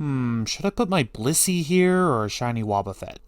Should I put my Blissey here or a shiny Wobbuffet?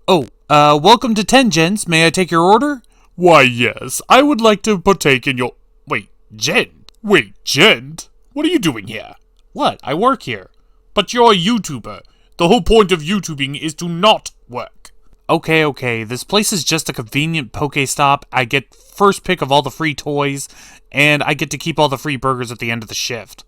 Welcome to 10 Gents. May I take your order? Why, yes. I would like to partake in your... Wait, Gent? What are you doing here? What? I work here. But you're a YouTuber. The whole point of YouTubing is to not work. Okay. This place is just a convenient Pokestop. I get first pick of all the free toys, and I get to keep all the free burgers at the end of the shift.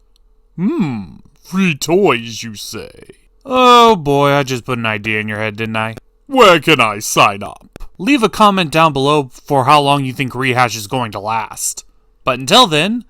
Free toys, you say? Oh boy, I just put an idea in your head, didn't I? Where can I sign up? Leave a comment down below for how long you think Rehash is going to last. But until then,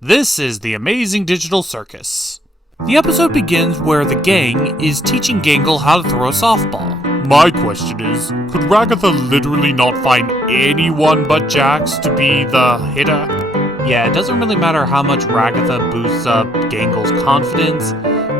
this is the Amazing Digital Circus. The episode begins where the gang is teaching Gangle how to throw a softball. My question is, could Ragatha literally not find anyone but Jax to be the hitter? Yeah, it doesn't really matter how much Ragatha boosts up Gangle's confidence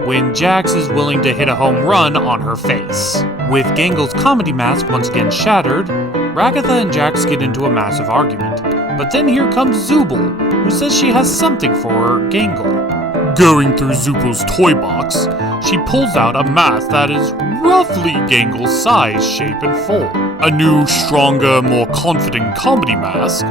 when Jax is willing to hit a home run on her face. With Gangle's comedy mask once again shattered, Ragatha and Jax get into a massive argument. But then here comes Zooble, who says she has something for Gangle. Going through Zooble's toy box, she pulls out a mask that is roughly Gangle's size, shape, and form. A new, stronger, more confident comedy mask,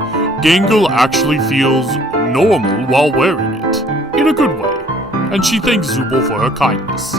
Gangle actually feels normal while wearing it, in a good way, and she thanks Zooble for her kindness.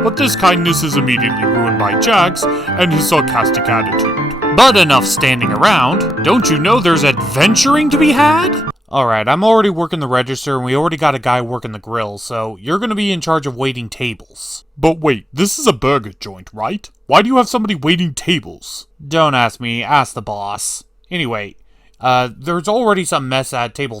But this kindness is immediately ruined by Jax and his sarcastic attitude. But enough standing around. Don't you know there's adventuring to be had? Alright, I'm already working the register and we already got a guy working the grill, so you're gonna be in charge of waiting tables. But wait, this is a burger joint, right? Why do you have somebody waiting tables? Don't ask me, ask the boss. Anyway, there's already some mess at table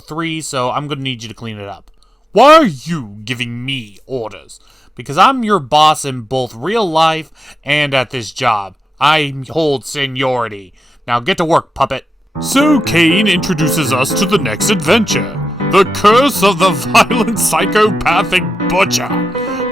3, so I'm gonna need you to clean it up. Why are you giving me orders? Because I'm your boss in both real life and at this job. I hold seniority. Now get to work, puppet. So Kane introduces us to the next adventure. The Curse of the Violent Psychopathic Butcher.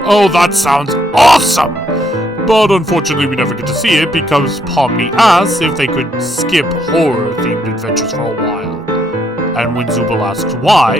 Oh, that sounds awesome! But unfortunately we never get to see it because Pomni asks if they could skip horror-themed adventures for a while. And when Zooble asks why,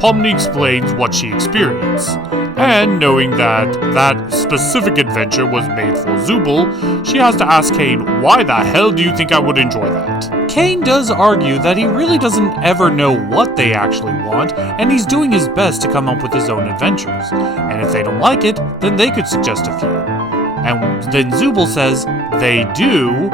Pomni explains what she experienced. And knowing that that specific adventure was made for Zooble, she has to ask Kane, why the hell do you think I would enjoy that? Kane does argue that he really doesn't ever know what they actually want, and he's doing his best to come up with his own adventures. And if they don't like it, then they could suggest a few. And then Zooble says they do,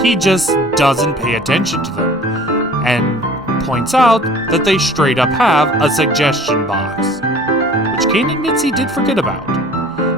he just doesn't pay attention to them. And points out that they straight up have a suggestion box, which Kane admits he did forget about.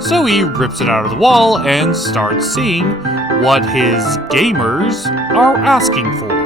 So he rips it out of the wall and starts seeing what his gamers are asking for.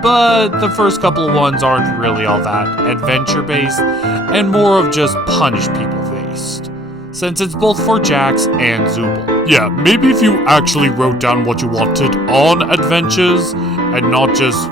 But the first couple of ones aren't really all that adventure-based, and more of just punish people-based, since it's both for Jax and Zooble. Yeah, maybe if you actually wrote down what you wanted on adventures, and not just,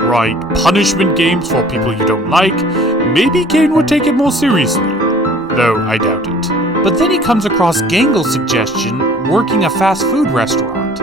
write punishment games for people you don't like, maybe Kane would take it more seriously. Though I doubt it. But then he comes across Gangle's suggestion working a fast food restaurant.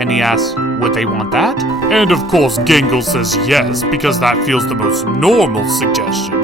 And he asks, would they want that? And of course Gangle says yes, because that feels the most normal suggestion.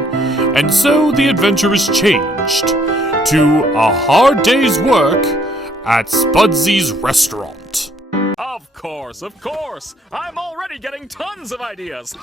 And so the adventure is changed to a hard day's work at Spudsy's restaurant. Of course! I'm already getting tons of ideas!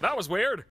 That was weird.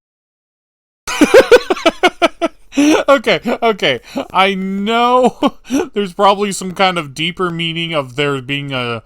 Okay. I know there's probably some kind of deeper meaning of there being a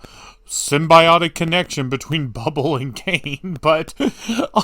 symbiotic connection between Bubble and Kane, but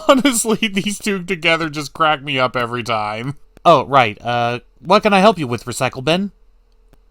honestly, these two together just crack me up every time. Oh, right. What can I help you with, Recycle Bin?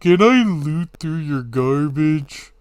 Can I loot through your garbage?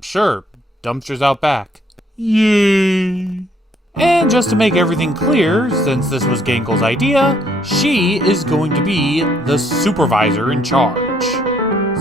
Sure. Dumpster's out back. Yay! And just to make everything clear, since this was Gangle's idea, she is going to be the supervisor in charge.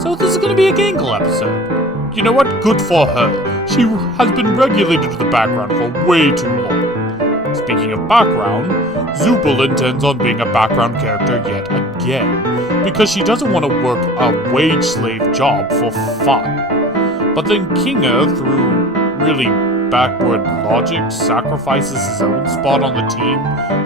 So this is going to be a Gangle episode. You know what? Good for her. She has been regulated to the background for way too long. Speaking of background, Zooble intends on being a background character yet again, because she doesn't want to work a wage slave job for fun. But then Kinga, through really backward logic sacrifices his own spot on the team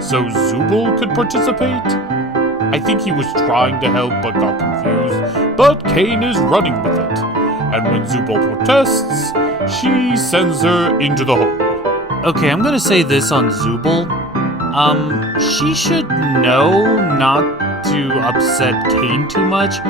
so Zubul could participate? I think he was trying to help but got confused, but Kane is running with it. And when Zubul protests, she sends her into the hole. Okay, I'm gonna say this on Zubul. She should know not to upset Kane too much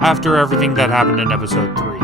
after everything that happened in episode 3.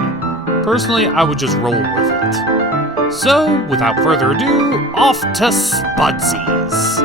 Personally, I would just roll with it. So, without further ado, off to Spudsies.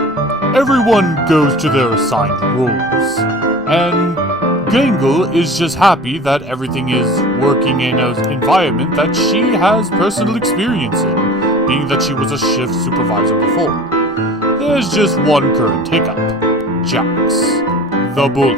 Everyone goes to their assigned roles, and Gangle is just happy that everything is working in an environment that she has personal experience in, being that she was a shift supervisor before. There's just one current hiccup. Jax. The bully.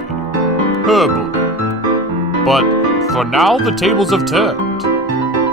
Her bully. But for now, the tables have turned.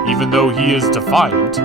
Even though he is defiant,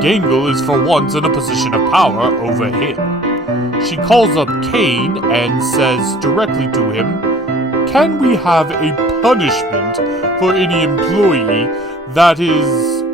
Gangle is for once in a position of power over him. She calls up Kane and says directly to him, "Can we have a punishment for any employee that is,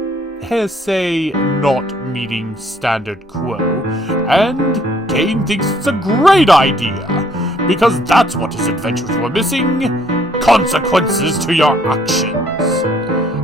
say, not meeting standard quo?" And Kane thinks it's a great idea, because that's what his adventures were missing: consequences to your actions.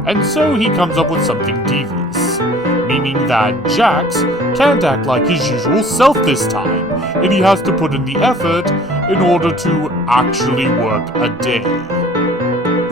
And so he comes up with something devious, meaning that Jax can't act like his usual self this time, and he has to put in the effort in order to actually work a day.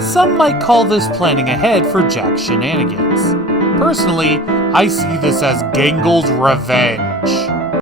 Some might call this planning ahead for Jack's shenanigans. Personally, I see this as Gangle's revenge.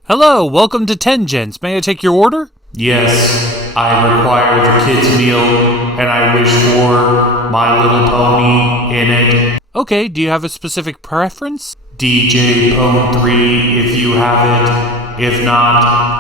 Hello, welcome to Tengens. May I take your order? Yes, I require the kids' meal, and I wish for My Little Pony in it. Okay, do you have a specific preference? DJ Pone 3 if you have it. If not,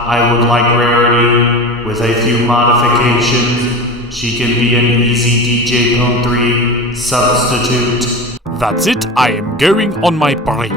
I would like Rarity with a few modifications. She can be an easy DJ Pone 3 substitute. That's it, I am going on my break.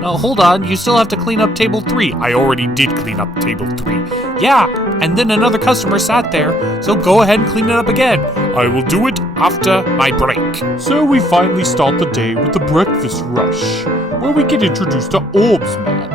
No, hold on, you still have to clean up table 3. I already did clean up table 3. Yeah, and then another customer sat there, so go ahead and clean it up again. I will do it after my break. So we finally start the day with the breakfast rush, where we get introduced to Orbsman.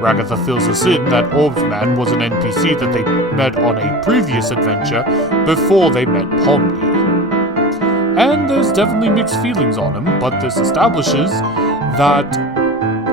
Ragatha fills us in that Orbsman was an NPC that they met on a previous adventure before they met Pomni. And there's definitely mixed feelings on him, but this establishes that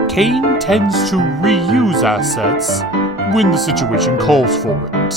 Kane tends to reuse assets when the situation calls for it.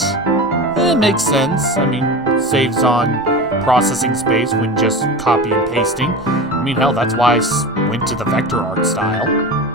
It makes sense. I mean, saves on processing space when just copy and pasting. I mean, hell, that's why I went to the vector art style.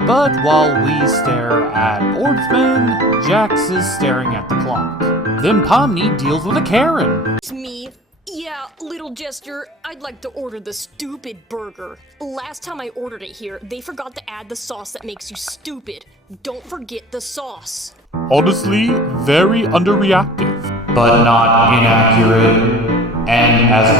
But while we stare at Orbsman, Jax is staring at the clock. Then Pomni deals with a Karen. It's me. Yeah, little Jester, I'd like to order the stupid burger. Last time I ordered it here, they forgot to add the sauce that makes you stupid. Don't forget the sauce. Honestly, very underreactive. But not inaccurate. And as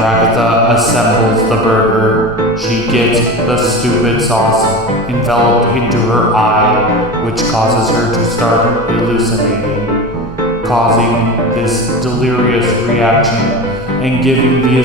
Ragatha assembles the burger, she gets the stupid sauce enveloped into her eye, which causes her to start hallucinating, causing this delirious reaction and giving the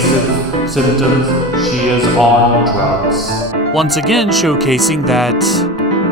symptoms she is on drugs. Once again showcasing that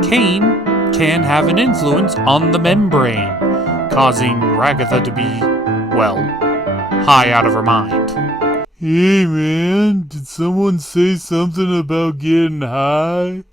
Kane can have an influence on the membrane, causing Ragatha to be, well, high out of her mind. Hey man, did someone say something about getting high?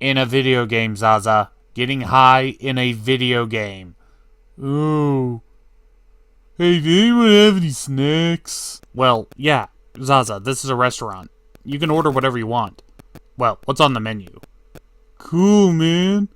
In a video game, Zaza. Getting high in a video game. Oh. Hey, did anyone have any snacks? Well, yeah, Zaza, this is a restaurant. You can order whatever you want. Well, what's on the menu? Cool, man.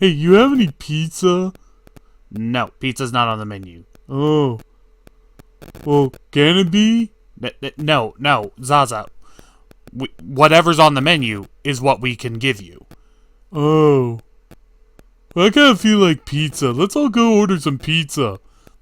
Hey, you have any pizza? No, pizza's not on the menu. Oh. Well, can it be? No, Zaza. Whatever's on the menu is what we can give you. Oh. Well, I kinda feel like pizza. Let's all go order some pizza.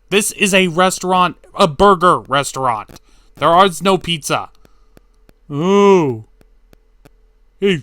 This is a restaurant, a burger restaurant. There is no pizza. Oh. Hey.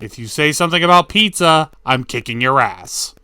If you say something about pizza, I'm kicking your ass.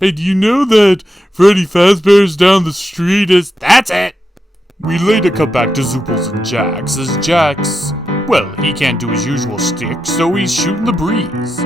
Hey, do you know that Freddy Fazbear's down the street is... That's it! We later cut back to Zooples and Jax, as Jax, Well, he can't do his usual shtick, so he's shooting the breeze.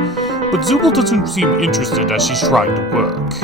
But Zooble doesn't seem interested as she's trying to work.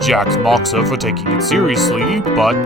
Jax mocks her for taking it seriously, but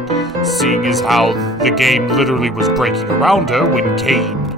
seeing as how the game literally was breaking around her when Kane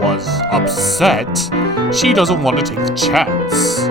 was upset, she doesn't want to take the chance.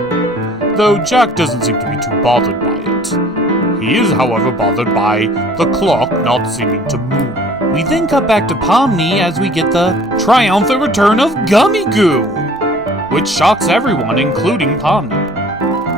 Though Jack doesn't seem to be too bothered by it. He is, however, bothered by the clock not seeming to move. We then cut back to Pomni as we get the triumphant return of Gummy Goo, which shocks everyone, including Pomni.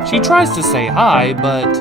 She tries to say hi, but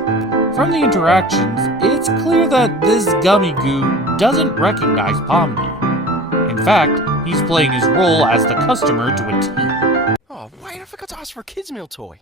from the interactions, it's clear that this Gummy Goo doesn't recognize Pomni. In fact, he's playing his role as the customer to a T. Oh, wait, I forgot to ask for a kid's meal toy.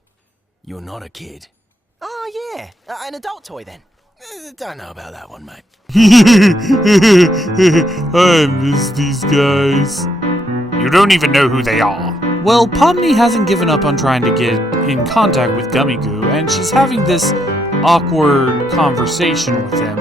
You're not a kid. Oh, yeah, an adult toy then. Don't know about that one, mate. I miss these guys. You don't even know who they are. Well, Pomni hasn't given up on trying to get in contact with Gummy Goo, and she's having this awkward conversation with him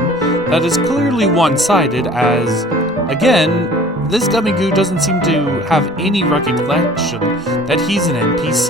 that is clearly one-sided as, again, this Gummy Goo doesn't seem to have any recollection that he's an NPC.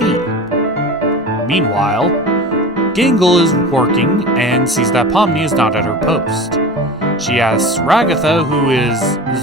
Meanwhile, Gangle is working and sees that Pomni is not at her post. She asks Ragatha, who is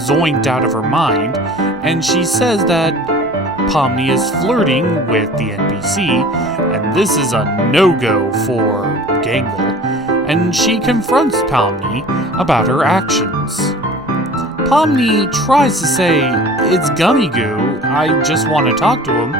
zoinked out of her mind, and she says that Pomni is flirting with the NPC, and this is a no-go for Gangle, and she confronts Pomni about her actions. Pomni tries to say, "It's Gummy Goo, I just want to talk to him,"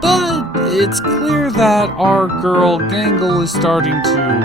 but it's clear that our girl Gangle is starting to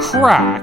crack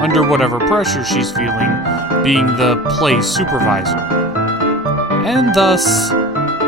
under whatever pressure she's feeling being the play supervisor. And thus,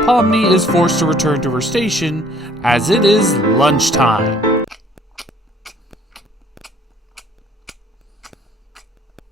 Pomni is forced to return to her station as it is lunchtime.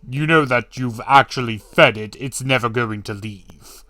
You know that you've actually fed it, it's never going to leave.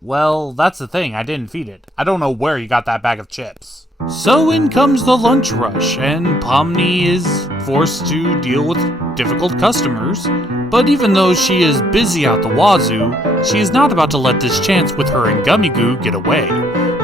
Well, that's the thing, I didn't feed it. I don't know where you got that bag of chips. So in comes the lunch rush, and Pomni is forced to deal with difficult customers. But even though she is busy out the wazoo, she is not about to let this chance with her and Gummy Goo get away,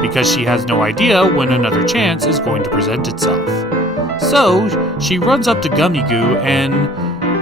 because she has no idea when another chance is going to present itself. So, she runs up to Gummy Goo and,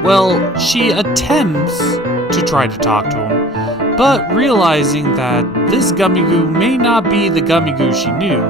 well, she attempts to try to talk to him, but realizing that this Gummy Goo may not be the Gummy Goo she knew,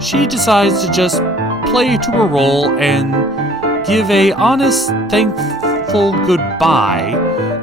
she decides to just play to her role and give a honest, thankful goodbye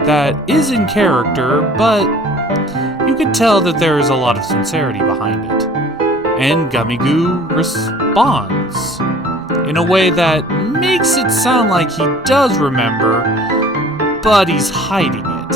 that is in character, but you could tell that there is a lot of sincerity behind it. And Gummy Goo responds in a way that makes it sound like he does remember, but he's hiding it.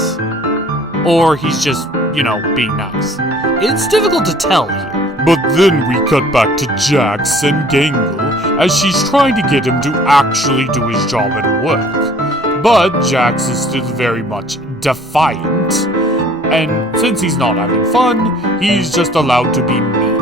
Or he's just, being nice. It's difficult to tell here. But then we cut back to Jax and Gangle as she's trying to get him to actually do his job and work. But Jax is still very much defiant, and since he's not having fun, he's just allowed to be mean.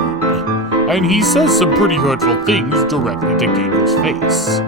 And he says some pretty hurtful things directly to Gangle's face.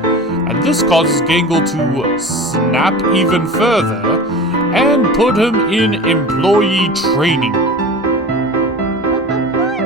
And this causes Gangle to snap even further and put him in employee training. Before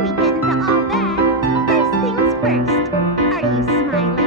we get into all that, first things first. Are you smiling?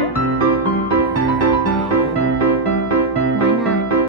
Why not?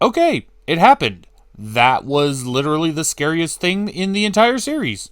Okay, it happened. That was literally the scariest thing in the entire series.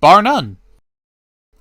Bar none.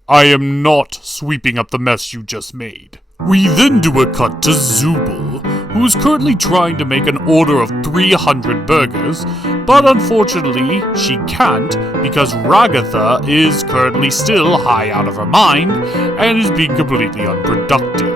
I am not sweeping up the mess you just made. We then do a cut to Zooble, who's currently trying to make an order of 300 burgers, but unfortunately she can't because Ragatha is currently still high out of her mind and is being completely unproductive.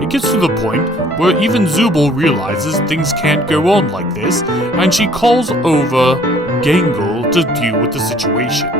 It gets to the point where even Zooble realizes things can't go on like this, and she calls over Gangle to deal with the situation.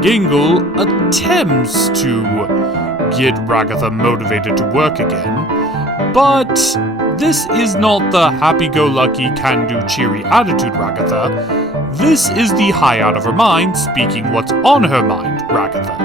Gangle attempts to get Ragatha motivated to work again, but this is not the happy-go-lucky, can-do, cheery attitude Ragatha. This is the high out of her mind, speaking what's on her mind Ragatha.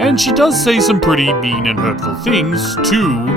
And she does say some pretty mean and hurtful things to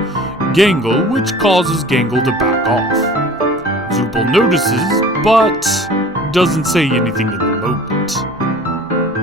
Gangle, which causes Gangle to back off. Zooble notices, but doesn't say anything in the moment.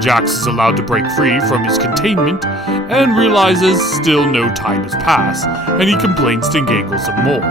Jax is allowed to break free from his containment and realizes still no time has passed, and he complains to Gangle some more.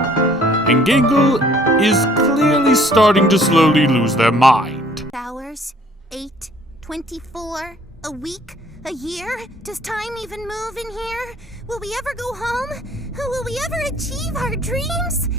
And Gangle is clearly starting to slowly lose their mind. Hours? 8? 24? A week? A year? Does time even move in here? Will we ever go home? Will we ever achieve our dreams?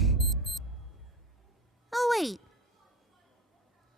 Oh, wait.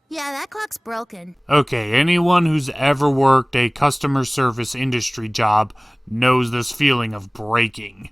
Yeah, that clock's broken. Okay, anyone who's ever worked a customer service industry job knows this feeling of breaking.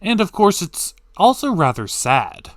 And of course, it's also rather sad.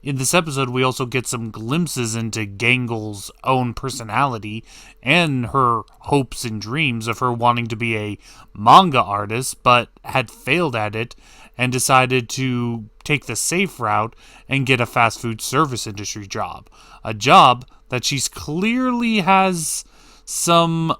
In this episode, we also get some glimpses into Gangle's own personality and her hopes and dreams of her wanting to be a manga artist, but had failed at it and decided to take the safe route and get a fast food service industry job. A job that she's clearly has some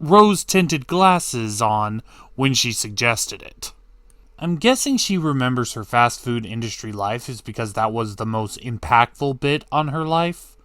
rose-tinted glasses on when she suggested it. I'm guessing she remembers her fast food industry life is because that was the most impactful bit on her life.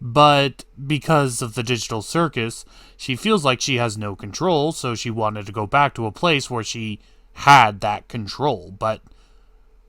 But because of the digital circus, she feels like she has no control, so she wanted to go back to a place where she had that control. But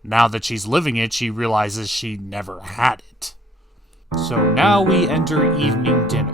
now that she's living it, she realizes she never had it. So now we enter evening dinner.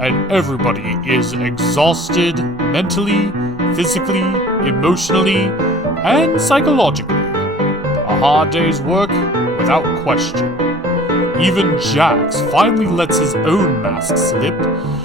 And everybody is exhausted mentally, physically, emotionally, and psychologically. A hard day's work, without question. Even Jax finally lets his own mask slip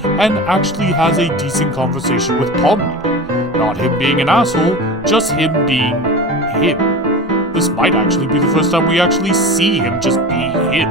and actually has a decent conversation with Pomni. Not him being an asshole, just him being him. This might actually be the first time we actually see him just be him,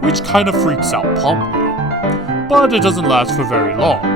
which kind of freaks out Pomni. But it doesn't last for very long.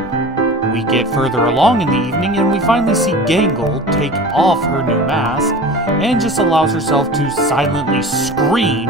We get further along in the evening and we finally see Gangle take off her new mask and just allows herself to silently scream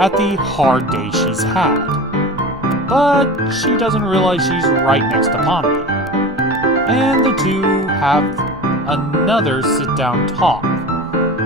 at the hard day she's had. But she doesn't realize she's right next to Pomni. And the two have another sit-down talk.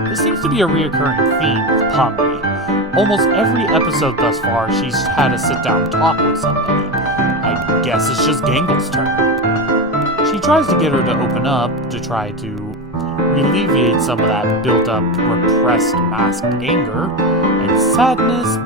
This seems to be a reoccurring theme with Pomni. Almost every episode thus far, she's had a sit-down talk with somebody. I guess it's just Gangle's turn. She tries to get her to open up to try to alleviate some of that built-up, repressed, masked anger and sadness,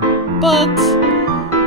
but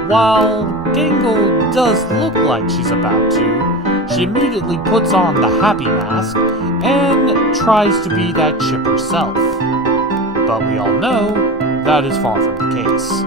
while Gangle does look like she's about to, she immediately puts on the happy mask and tries to be that chipper self. But we all know that is far from the case.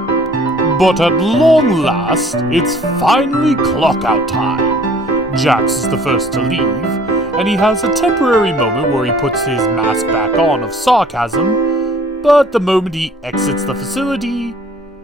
But at long last, it's finally clock-out time. Jax is the first to leave, and he has a temporary moment where he puts his mask back on of sarcasm, but the moment he exits the facility,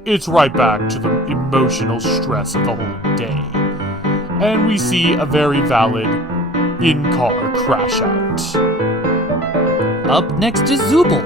it's right back to the emotional stress of the whole day. And we see a very valid in-car crash out. Up next is Zooble.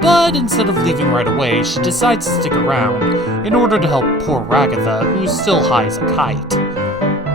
But instead of leaving right away, she decides to stick around in order to help poor Ragatha, who's still high as a kite.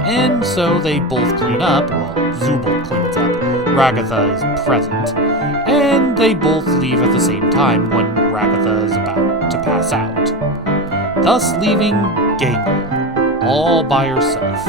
And so they both clean up, well, Zooble cleans up, Ragatha is present, and they both leave at the same time when Ragatha is about to pass out. Thus leaving Gangle all by herself,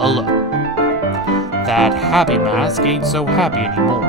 alone. That happy mask ain't so happy anymore,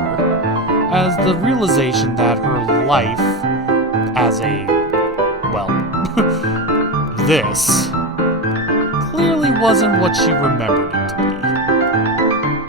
as the realization that her life as a, well, this clearly wasn't what she remembered it to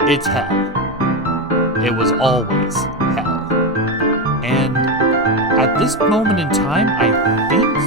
be. It's hell. It was always hell. And at this moment in time, I think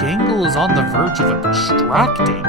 Gangle is on the verge of abstracting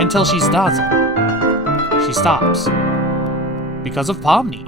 until she stops. She stops. Because of Pomni,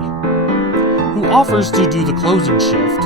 who offers to do the closing shift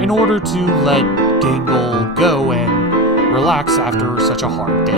in order to let Gangle go and relax after such a hard day.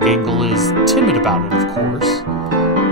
Gangle is timid about it, of course,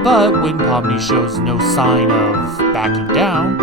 but when Pomni shows no sign of backing down,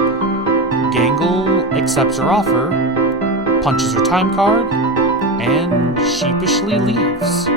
Gangle accepts her offer, punches her time card, and sheepishly leaves,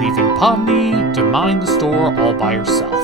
leaving Pomni to mind the store all by herself.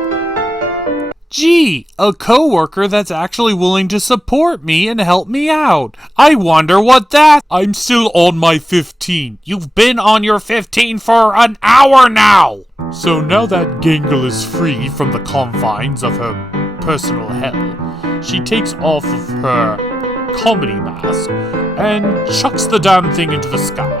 Gee, a coworker that's actually willing to support me and help me out. I wonder what that... I'm still on my 15. You've been on your 15 for an hour now! So now that Gangle is free from the confines of her personal hell, she takes off of her comedy mask and chucks the damn thing into the sky.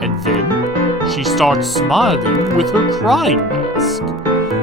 And then she starts smiling with her crying mask.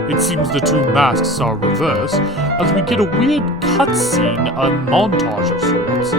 It seems the two masks are reversed, as we get a weird cutscene, a montage of sorts,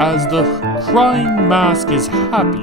as the crying mask is happy,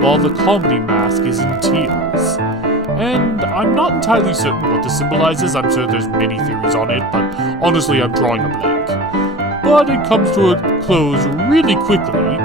while the comedy mask is in tears. And I'm not entirely certain what this symbolizes. I'm sure there's many theories on it, but honestly I'm drawing a blank. But it comes to a close really quickly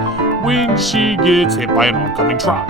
when she gets hit by an oncoming truck.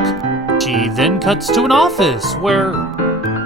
She then cuts to an office where...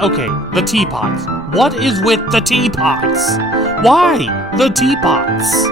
Okay, the teapots. What is with the teapots? Why the teapots?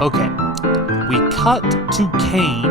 Okay, we cut to Kane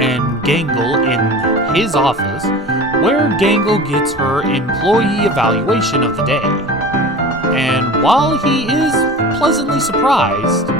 and Gangle in his office, where Gangle gets her employee evaluation of the day. And while he is pleasantly surprised,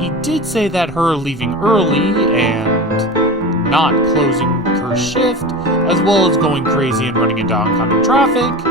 he did say that her leaving early and not closing her shift, as well as going crazy and running into oncoming traffic,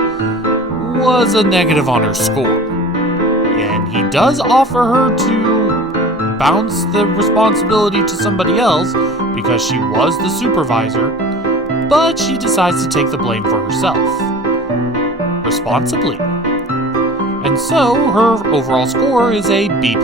was a negative on her score. And he does offer her to bounce the responsibility to somebody else because she was the supervisor, but she decides to take the blame for herself. Responsibly. And so her overall score is a B+.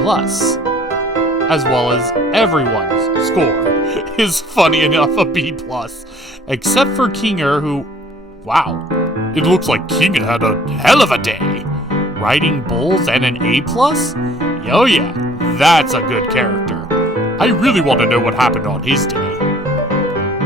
As well as everyone's score is funny enough a B+, except for Kinger, who, wow, It looks like Kinga had a hell of a day. riding bulls and an A+? Oh yeah, that's a good character. I really want to know what happened on his day.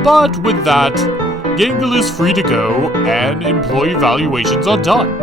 But with that, Gangle is free to go, and employee evaluations are done.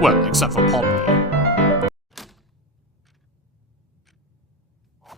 Well, except for Pomni.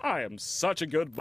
I am such a good.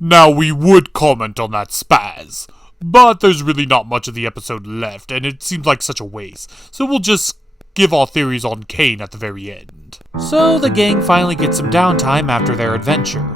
Now we would comment on that spaz, but there's really not much of the episode left, and it seems like such a waste, so we'll just give our theories on Kane at the very end. So the gang finally gets some downtime after their adventure,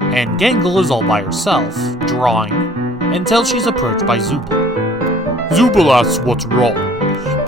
and Gangle is all by herself, drawing, until she's approached by Zubul. Zubul asks what's wrong,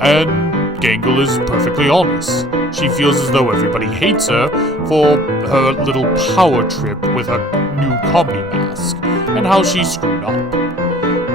and Gangle is perfectly honest. She feels as though everybody hates her for her little power trip with her new comedy mask, and how she screwed up.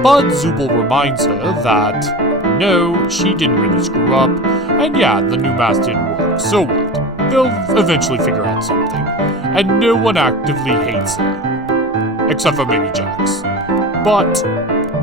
But Zubul reminds her that, no, she didn't really screw up, and yeah, the new mask didn't work, so what? They'll eventually figure out something, and no one actively hates her. Except for maybe Jax. But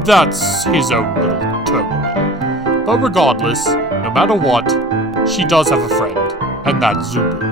that's his own little turmoil. But regardless, no matter what, she does have a friend, and that's Zubul.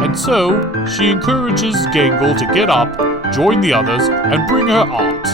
And so, she encourages Gangle to get up, join the others, and bring her art.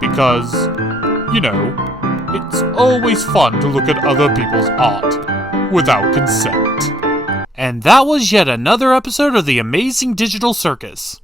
Because, you know, it's always fun to look at other people's art without consent. And that was yet another episode of the Amazing Digital Circus.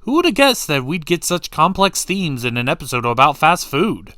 Who would have guessed that we'd get such complex themes in an episode about fast food?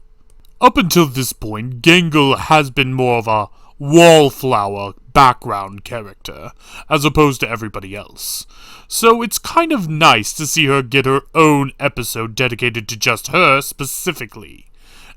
Up until this point, Gangle has been more of a wallflower background character, as opposed to everybody else. So it's kind of nice to see her get her own episode dedicated to just her specifically,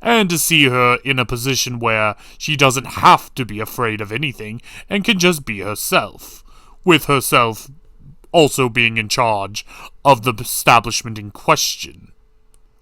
and to see her in a position where she doesn't have to be afraid of anything and can just be herself, with herself also being in charge of the establishment in question.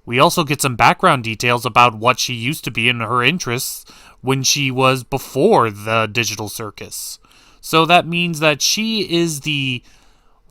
We also get some background details about what she used to be in her interests when she was before the digital circus. So that means that she is the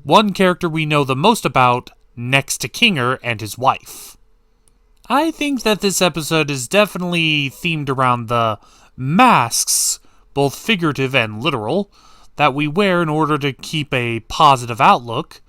one character we know the most about next to Kinger and his wife. I think that this episode is definitely themed around the masks, both figurative and literal, that we wear in order to keep a positive outlook,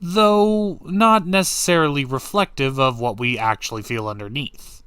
though not necessarily reflective of what we actually feel underneath.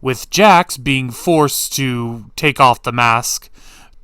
With Jax being forced to take off the mask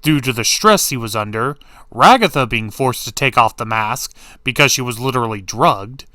due to the stress he was under, Ragatha being forced to take off the mask because she was literally drugged,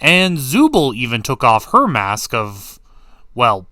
and Zubul even took off her mask of, well,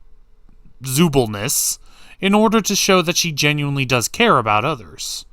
Zubulness in order to show that she genuinely does care about others.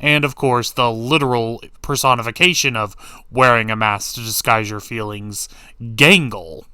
And of course, the literal personification of wearing a mask to disguise your feelings, Gangle.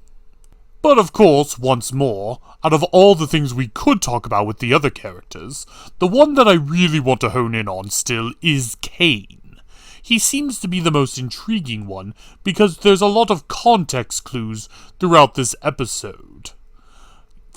But of course, once more, out of all the things we could talk about with the other characters, the one that I really want to hone in on still is Kane. He seems to be the most intriguing one because there's a lot of context clues throughout this episode.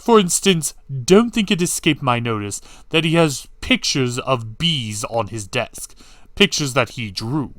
For instance, don't think it escaped my notice that he has pictures of bees on his desk, pictures that he drew.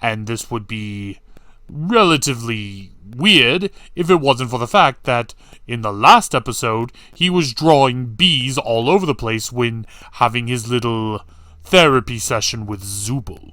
And this would be relatively weird if it wasn't for the fact that in the last episode he was drawing bees all over the place when having his little therapy session with Zubul.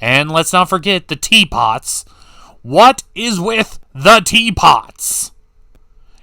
And let's not forget the teapots. What is with the teapots?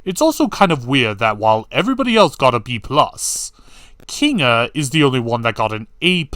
It's also kind of weird that while everybody else got a B+, Kinga is the only one that got an A+.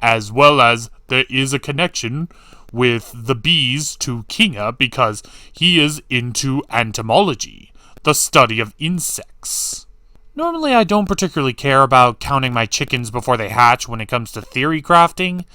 As well as there is a connection with the bees to Kinga because he is into entomology, the study of insects. Normally I don't particularly care about counting my chickens before they hatch when it comes to theory crafting,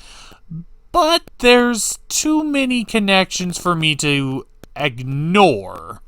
but there's too many connections for me to ignore.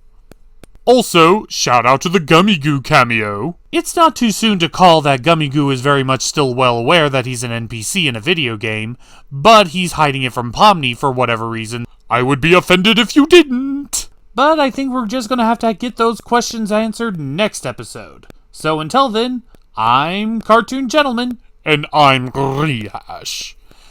Also, shout out to the Gummy Goo cameo. It's not too soon to call that Gummy Goo is very much still well aware that he's an NPC in a video game, but he's hiding it from Pomni for whatever reason. I would be offended if you didn't. But I think we're just gonna have to get those questions answered next episode. So until then, I'm Cartoon Gentleman. And I'm Rehash.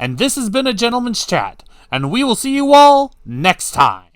And this has been a Gentleman's Chat, and we will see you all next time.